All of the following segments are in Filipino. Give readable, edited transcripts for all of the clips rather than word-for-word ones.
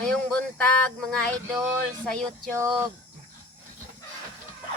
Mayong buntag mga idol sa YouTube.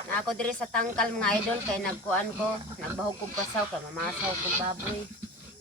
Na ako diri sa tangkal mga idol kay nagkuan ko, nagbahog kog pasaw kay mamasaw kog baboy.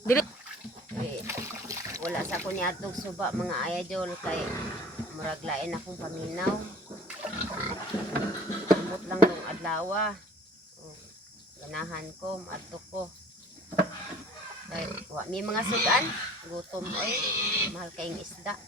Dili wala sa ko ni atog suba mga idol kay murag lain akong paminaw. Amot lang ng adlaw. Ganahan ko, maadto ko. Kay wa mi mga sudan, gutom oy, mahal kayong isda.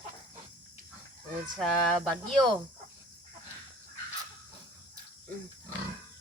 Tungod sa bagyo.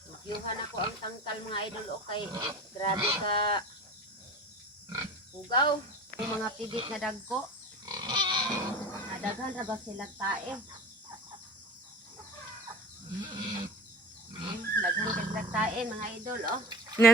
Nagyuhan ako ang tangkal mga idol o kay grabe ka ugaw. Yung mga pigit na dagko. Nadaghan na ba sila tae? Daghan sila tae mga idol oh. Na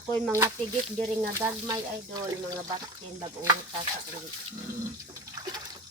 ako'y mga pigit diri nga gagmay idol, mga batin bagong utas sa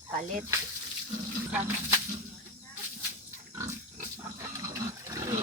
palit.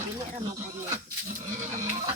Hindi ra mo po niya.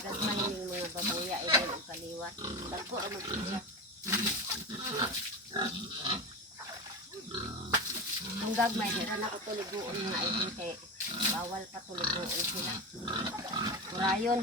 Gagmay ng mga babuya idol ang kaliwat. Dagko ra magsiya. Ang gagmay dira na ko tuliguon nga idol kay bawal pa tuliguon sila. Kurayon.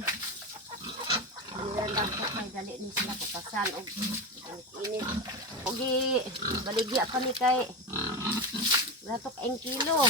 Hindi lang ko kay dali ni sila kupasan og init. Ogi baligya pa ni kay ratok ang kilo.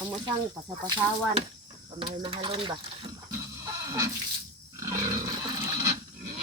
Amusang pasapasawan. Pamahal-mahalon ba?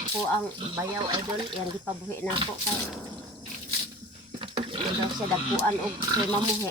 Ako ang bayaw idol. Yan di pabuhi na ako kay ano daw siya dapuan og kay mamuhi.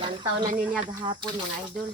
Ilang taon na niya gahapon mga idol.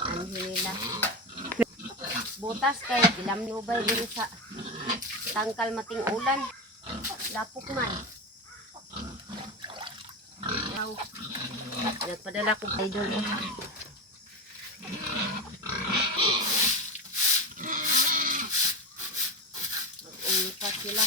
Ano nila? Butas kay ilam ni ubay diri sa tangkal mating ulan. Lapok man. Nagpadala ko idol. Mag-umipas sila.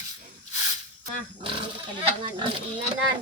Hindi kalibangan inanan.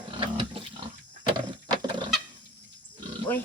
Uy.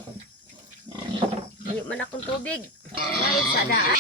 Ayaw man akong tubig. Ay, sa daan.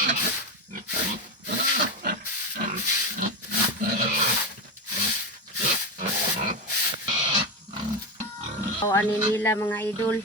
Awanin nila mga idol.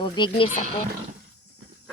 Tubig ni ako.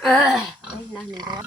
Ay, nahindo.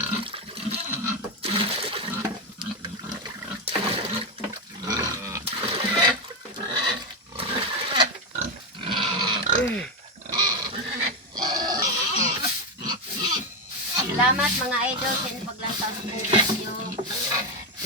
Salamat mga idol sa inyong paglantaw sa video.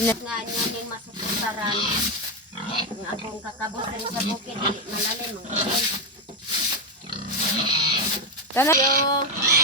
Nga nyo yung masupusaran. Ang akong kakabos rin sa bukid, malalim mga idol. Thank you.